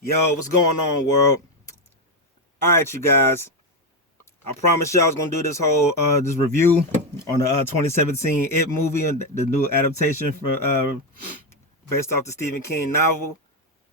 Yo, what's going on, world? All right, you guys. I promised you I was gonna do this whole this review on the 2017 It movie, and the new adaptation for based off the Stephen King novel.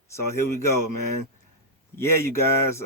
So here we go, man. Yeah, you guys.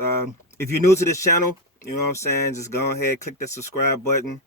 If you're new to this channel, you know what I'm saying, just go ahead, click that subscribe button,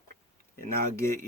and I'll get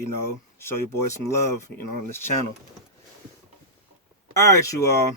show your boys some love, on this channel. All right, you all.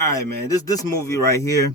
All right, man. This movie right here.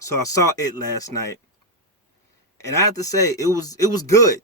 So I saw it last night, and I have to say it was good.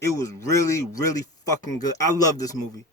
It was really, really fucking good. I love this movie.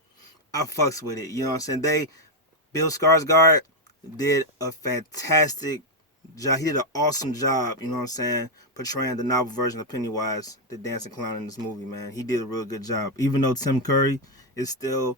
I fucks with it. You know what I'm saying? Bill Skarsgård did a fantastic job. He did an awesome job, you know what I'm saying, portraying the novel version of Pennywise, the dancing clown in this movie, man. He did a real good job. Even though Tim Curry is still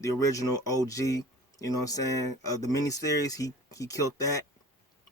the original OG, you know what I'm saying, of the miniseries, he killed that.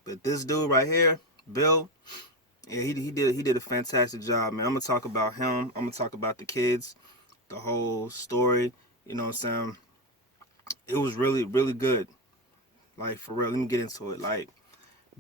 But this dude right here, Bill, yeah, he did a fantastic job, man. I'm gonna talk about him. I'm gonna talk about the kids, the whole story. You know what I'm saying? It was really, really good. Like, for real. Let me get into it. Like,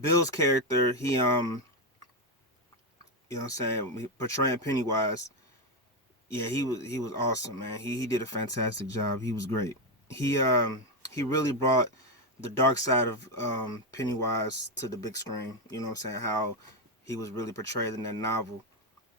Bill's character, you know what I'm saying, portraying Pennywise. Yeah, he was awesome, man. He did a fantastic job. He was great. He really brought the dark side of Pennywise to the big screen. You know what I'm saying? How he was really portrayed in that novel.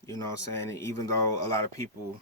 You know what I'm saying? And even though a lot of people,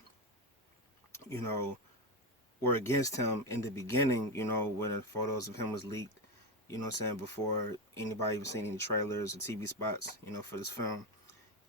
you know, were against him in the beginning, when the photos of him was leaked, you know what I'm saying, before anybody even seen any trailers or TV spots, for this film.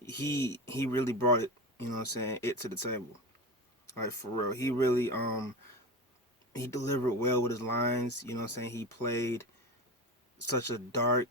He really brought it, you know what I'm saying, it to the table. Like, for real. He really he delivered well with his lines, you know what I'm saying? He played such a dark,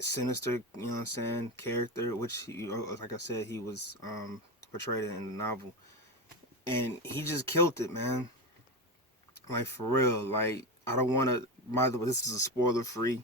sinister, you know what I'm saying, character, which like I said, he was portrayed in the novel. And he just killed it, man. Like, for real. Like, I don't want to. By the way, this is a spoiler-free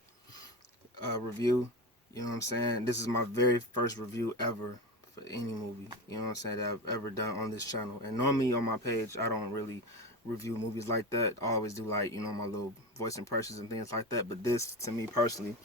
review. You know what I'm saying? This is my very first review ever for any movie. You know what I'm saying, that I've ever done on this channel. And normally on my page, I don't really review movies like that. I always do, like, my little voice impressions and things like that. But this, to me personally,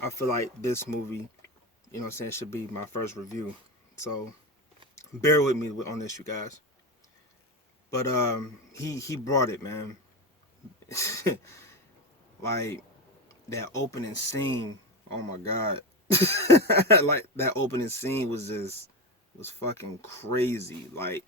I feel like this movie, you know what I'm saying, should be my first review. So bear with me on this, you guys. But he brought it, man. Like, that opening scene, oh my god. Like, that opening scene was fucking crazy. Like,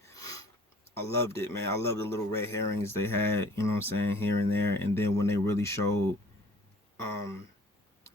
I loved it, man. I love the little red herrings they had, you know what I'm saying, here and there. And then when they really showed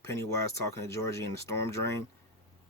Pennywise talking to Georgie in the storm drain,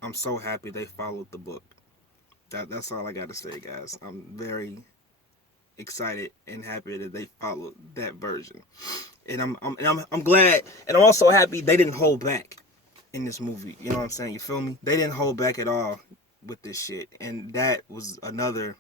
I'm so happy they followed the book. That's all I got to say, guys. I'm very excited and happy that they followed that version. And I'm glad, and I'm also happy they didn't hold back in this movie. You know what I'm saying? You feel me? They didn't hold back at all with this shit, and that was another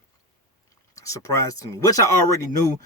surprise to me, which I already knew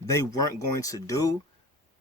they weren't going to do,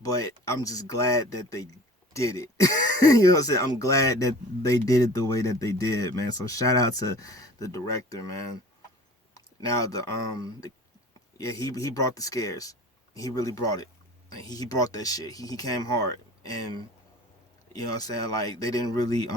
but I'm just glad that they did it. You know what I'm saying? I'm glad that they did it the way that they did, man. So shout out to the director, man. Now yeah, he brought the scares. He really brought it. He brought that shit. He came hard, and you know what I'm saying, like, they didn't really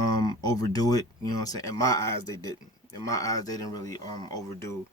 overdo it. You know what I'm saying? In my eyes, they didn't. In my eyes, they didn't really overdo,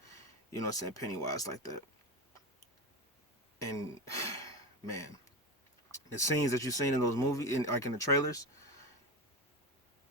you know what I'm saying, Pennywise like that. And man, the scenes that you've seen in those movies, like in the trailers,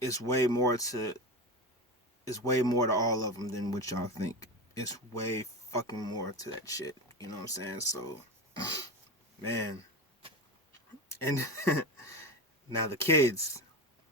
it's way more to all of them than what y'all think. It's way fucking more to that shit. You know what I'm saying? So, man. And now the kids,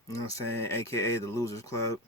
you know what I'm saying, aka the Losers Club.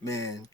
Man,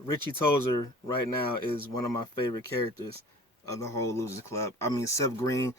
Richie Tozer right now is one of my favorite characters of the whole Losers Club. I mean, Seth Green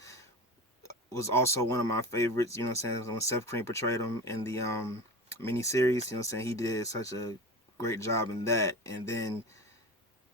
was also one of my favorites, you know what I'm saying, when Seth Green portrayed him in the miniseries, you know what I'm saying, he did such a great job in that. And then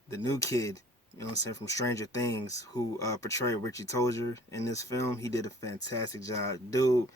the new kid, you know what I'm saying, from Stranger Things, who portrayed Richie Tozier in this film, he did a fantastic job. Dude,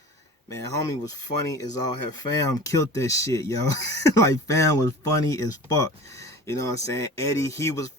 man, homie was funny as all hell. Fam killed that shit, yo. Like, Fam was funny as fuck. You know what I'm saying? Eddie, he was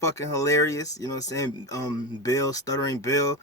fucking hilarious. You know what I'm saying? Bill, Stuttering Bill.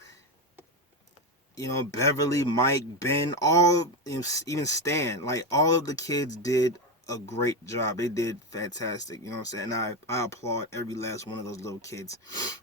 Beverly, Mike, Ben, all, even Stan, like all of the kids did a great job. They did fantastic. You know what I'm saying? And I applaud every last one of those little kids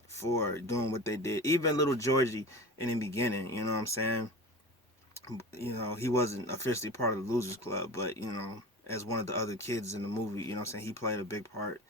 for doing what they did. Even little Georgie in the beginning, you know what I'm saying? He wasn't officially part of the Losers Club, but as one of the other kids in the movie, you know what I'm saying, he played a big part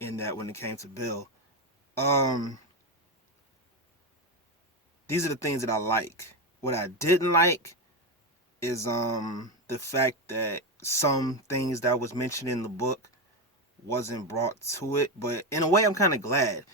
in that when it came to Bill. Um, these are the things that I like. What I didn't like is the fact that some things that was mentioned in the book wasn't brought to it. But in a way, I'm kind of glad.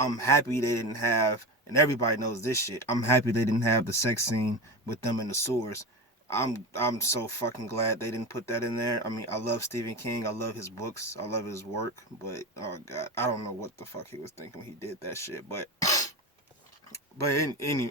I'm happy they didn't have, and everybody knows this shit. I'm happy they didn't have the sex scene with them in the sewers. I'm so fucking glad they didn't put that in there. I mean, I love Stephen King. I love his books. I love his work. But oh god, I don't know what the fuck he was thinking when he did that shit. But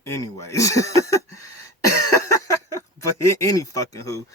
anyways, but any fucking who.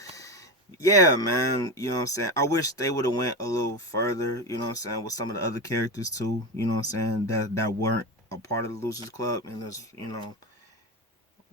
Yeah, man, you know what I'm saying? I wish they would have went a little further, you know what I'm saying, with some of the other characters too, you know what I'm saying, that weren't a part of the Losers Club, and there's,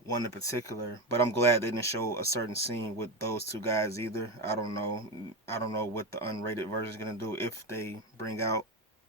one in particular. But I'm glad they didn't show a certain scene with those two guys either. I don't know. I don't know what the unrated version is gonna do if they bring out,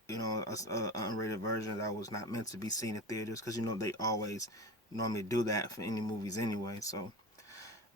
a unrated version that was not meant to be seen in theaters, because they always normally do that for any movies anyway. So,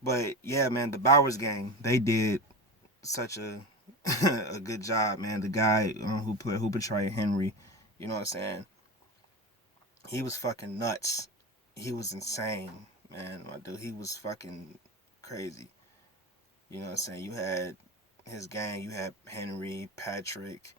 but yeah, man, the Bowers gang, they did such a a good job, man. The guy who portrayed Henry, you know what I'm saying? He was fucking nuts. He was insane, man. My dude, he was fucking crazy. You know what I'm saying? You had his gang. You had Henry, Patrick,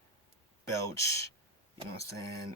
Belch. You know what I'm saying?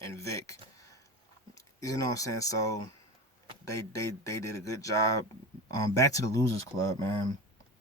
And Vic. You know what I'm saying? So they did a good job. Back to the Losers Club, man.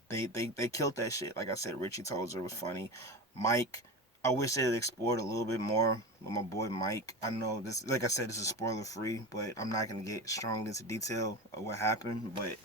They killed that shit. Like I said, Richie Tozer was funny. Mike, I wish they had explored a little bit more with my boy Mike. I know this, like I said, this is spoiler free, but I'm not gonna get strongly into detail of what happened. But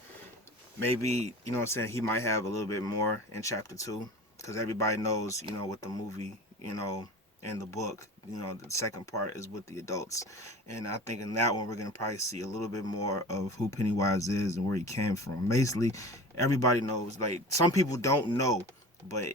maybe, you know what I'm saying, he might have a little bit more in chapter 2, because everybody knows, what the movie, in the book, the second part is with the adults. And I think in that one, we're going to probably see a little bit more of who Pennywise is and where he came from. Basically, everybody knows, like, some people don't know, but,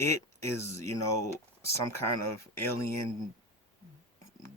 it is, some kind of alien,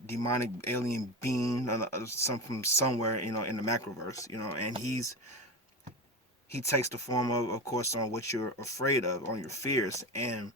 demonic alien being, some from somewhere, in the macroverse, and he takes the form of course, on what you're afraid of, on your fears. And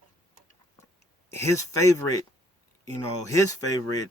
his favorite, his favorite,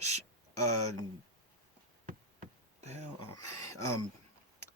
sh- uh,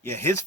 yeah, its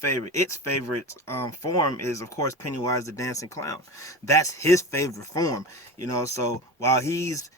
favorite form is, of course, Pennywise the Dancing Clown. That's his favorite form, So while he's,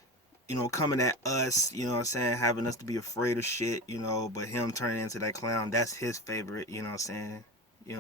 coming at us, what I'm saying, having us to be afraid of shit, but him turning into that clown, that's his favorite, what I'm saying,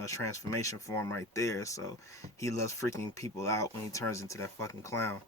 transformation form right there. So he loves freaking people out when he turns into that fucking clown.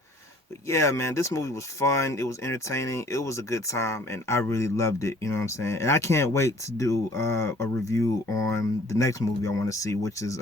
But yeah, man, this movie was fun. It was entertaining. It was a good time, and I really loved it. You know what I'm saying? And I can't wait to do a review on the next movie I want to see, which is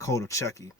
Code of Chucky.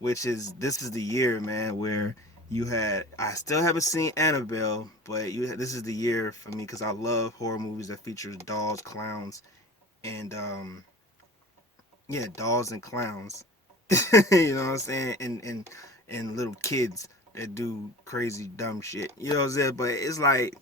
This is the year, man, where you had. I still haven't seen Annabelle, but this is the year for me, because I love horror movies that features dolls, clowns, and yeah, dolls and clowns. You know what I'm saying? And little kids that do crazy dumb shit. You know what I'm saying? But it's like,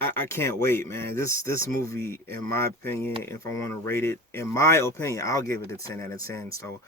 I can't wait, man. This movie, in my opinion, if I want to rate it, in my opinion, I'll give it a 10 out of 10. So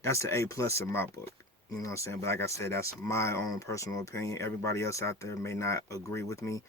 that's the A plus in my book. You know what I'm saying? But like I said, that's my own personal opinion. Everybody else out there may not agree with me.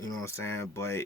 You know what I'm saying? But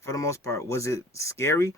for the most part, was it scary?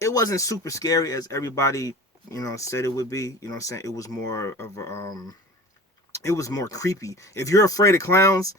It wasn't super scary as everybody, said it would be. You know what I'm saying? It was more of it was more creepy. If you're afraid of clowns,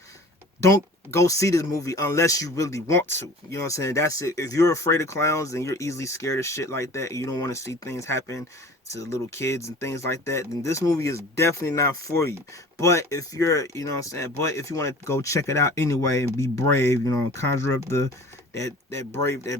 don't go see this movie unless you really want to. You know what I'm saying? That's it. If you're afraid of clowns and you're easily scared of shit like that, and you don't want to see things happen to little kids and things like that, then this movie is definitely not for you. But if you're, you know what I'm saying, but if you want to go check it out anyway and be brave, conjure up that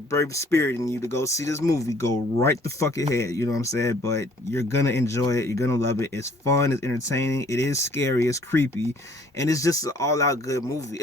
brave spirit in you to go see this movie, go right the fuck ahead. You know what I'm saying? But you're gonna enjoy it. You're gonna love it. It's fun. It's entertaining. It is scary. It's creepy, and it's just an all-out good movie.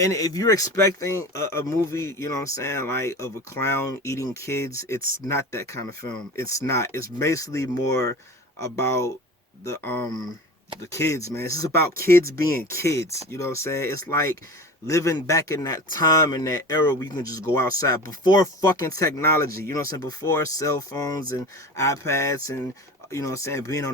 And if you're expecting a movie, you know what I'm saying, like of a clown eating kids, it's not that kind of film. It's not. It's basically more about the um the kids, man. This is about kids being kids. You know what I'm saying? It's like living back in that time, in that era where you can just go outside before fucking technology. You know what I'm saying? Before cell phones and iPads and, you know what I'm saying, being on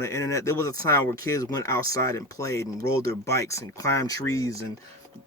the internet. There was a time where kids went outside and played and rode their bikes and climbed trees and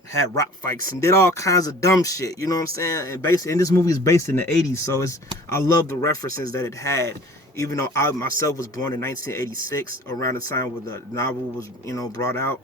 had rock fights and did all kinds of dumb shit. You know what I'm saying? And this movie is based in the 80s, so I love the references that it had. Even though I myself was born in 1986, around the time where the novel was, brought out,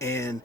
and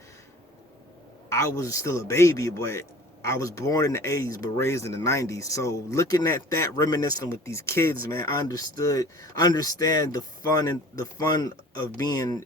I was still a baby, but I was born in the 80s but raised in the 90s. So looking at that, reminiscing with these kids, man, I understand the fun of being,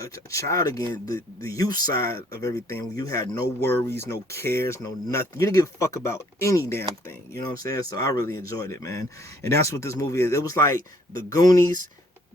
a child again, the youth side of everything. You had no worries, no cares, no nothing. You didn't give a fuck about any damn thing. You know what I'm saying? So I really enjoyed it, man. And that's what this movie is. It was like the Goonies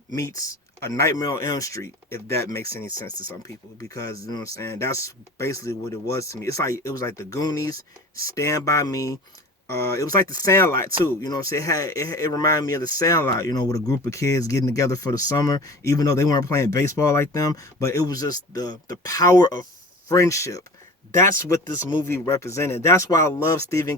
meets A Nightmare on Elm Street, if that makes any sense to some people, because you know what I'm saying, that's basically what it was to me. It was like the Goonies, Stand By Me. It was like the Sandlot too, you know what I'm saying? It reminded me of the Sandlot, with a group of kids getting together for the summer, even though they weren't playing baseball like them, but it was just the power of friendship. That's what this movie represented. That's why I love Stephen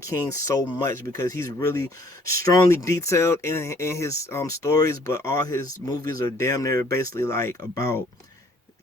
King so much, because he's really strongly detailed in his stories, but all his movies are damn near basically like about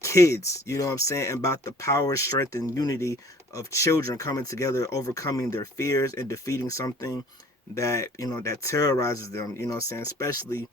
kids, you know what I'm saying, about the power, strength, and unity of children coming together, overcoming their fears, and defeating something that, that terrorizes them, you know what I'm saying, especially,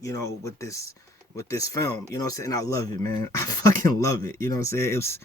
with this film, you know what I'm saying. And I love it, man. I fucking love it, you know what I'm saying. It was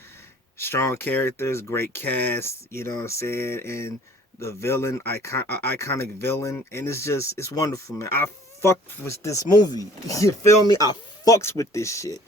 strong characters, great cast, you know what I'm saying, and the villain, iconic villain, and it's wonderful, man. I fuck with this movie. You feel me? I fucks with this shit.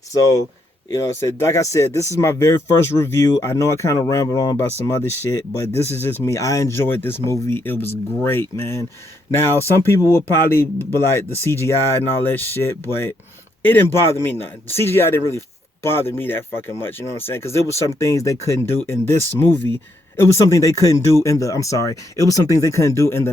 So, you know, like I said, this is my very first review. I know I kind of rambled on about some other shit, but this is just me. I enjoyed this movie. It was great, man. Now, some people will probably be like the CGI and all that shit, but it didn't bother me none. The CGI didn't really bother me that fucking much, you know what I'm saying? Because there was some things they couldn't do in this movie. It was something they couldn't do in the, I'm sorry, it was some things they couldn't do in the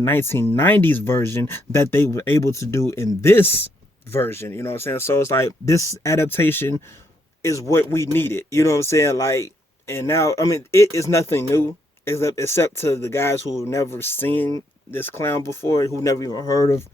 1990s version that they were able to do in this version, you know what I'm saying? So it's like this adaptation is what we needed, you know what I'm saying? Like, and now, I mean, it is nothing new, except to the guys who have never seen this clown before, who never even heard of,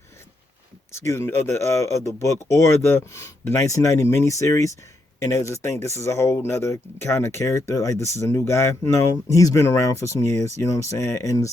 excuse me, of the book or the 1990 miniseries, and they just think this is a whole nother kind of character, like this is a new guy. No, he's been around for some years, you know what I'm saying, and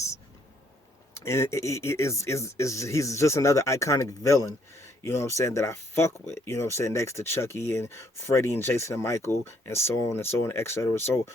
he's just another iconic villain, you know what I'm saying, that I fuck with, you know what I'm saying, next to Chucky and Freddy and Jason and Michael and so on, etc. So,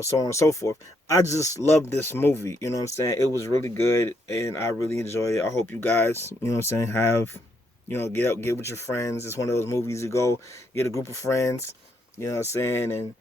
so on and so forth. I just love this movie, you know what I'm saying. It was really good and I really enjoyed it. I hope you guys, you know what I'm saying, have, get out, get with your friends. It's one of those movies you go get a group of friends, you know what I'm saying, and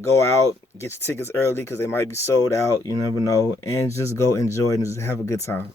go out, get your tickets early because they might be sold out. You never know. And just go enjoy and just have a good time.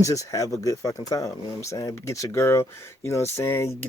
Just have a good fucking time. You know what I'm saying? Get your girl, you know what I'm saying?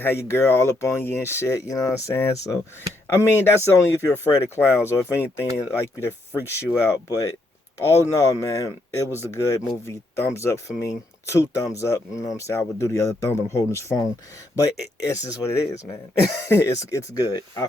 Have your girl all up on you and shit. You know what I'm saying? So, I mean, that's only if you're afraid of clowns or if anything like that freaks you out. But all in all, man, it was a good movie. Thumbs up for me. 2 thumbs up. You know what I'm saying? I would do the other thumb. I'm holding his phone, but it's just what it is, man. It's good. I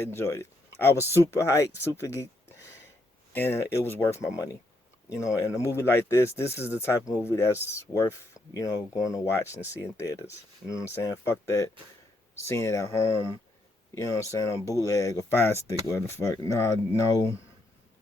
enjoyed it. I was super hyped, super geeked, and it was worth my money. And a movie like this is the type of movie that's worth going to watch and see in theaters. You know what I'm saying? Fuck that, seeing it at home. You know what I'm saying, on bootleg or fire stick, what the fuck. No,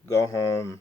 go home,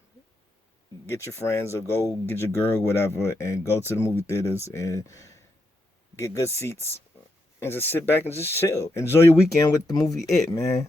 get your friends or go get your girl, whatever, and go to the movie theaters and get good seats and just sit back and just chill. Enjoy your weekend with the movie It, man.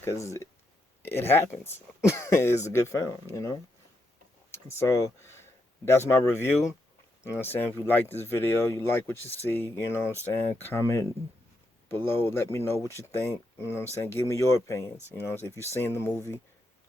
Because it happens. It's a good film. So that's my review. You know what I'm saying? If you like this video, you like what you see, you know what I'm saying, comment below. Let me know what you think. You know what I'm saying? Give me your opinions. You know, if you've seen the movie,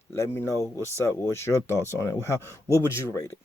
let me know what's up. What's your thoughts on it? What would you rate it?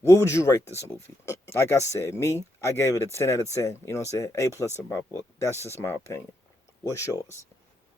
What would you rate this movie? Like I said, I gave it a 10 out of 10. You know what I'm saying? A+ in my book. That's just my opinion. What's yours?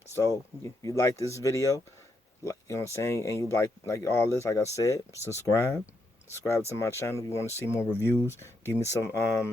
So you like this video, like, you know what I'm saying, and you like all this, like I said, subscribe to my channel if you want to see more reviews. Give me some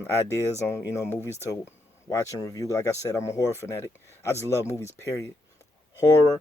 ideas on, you know, movies to watch and review. Like I said, I'm a horror fanatic. I just love movies, period. Horror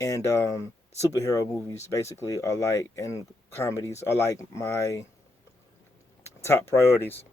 and superhero movies basically are like, and comedies are like my top priorities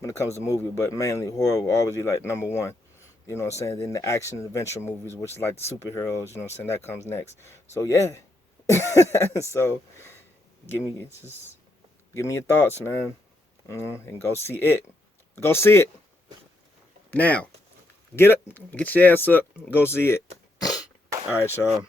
when it comes to movie, but mainly horror will always be like number one. You know what I'm saying? Then the action and adventure movies, which is like the superheroes, you know what I'm saying, that comes next. So yeah. So give me your thoughts, man. And go see it. Go see it. Now. Get up, get your ass up, go see it. Alright, y'all.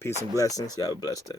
Peace and blessings. Y'all have a blessed day.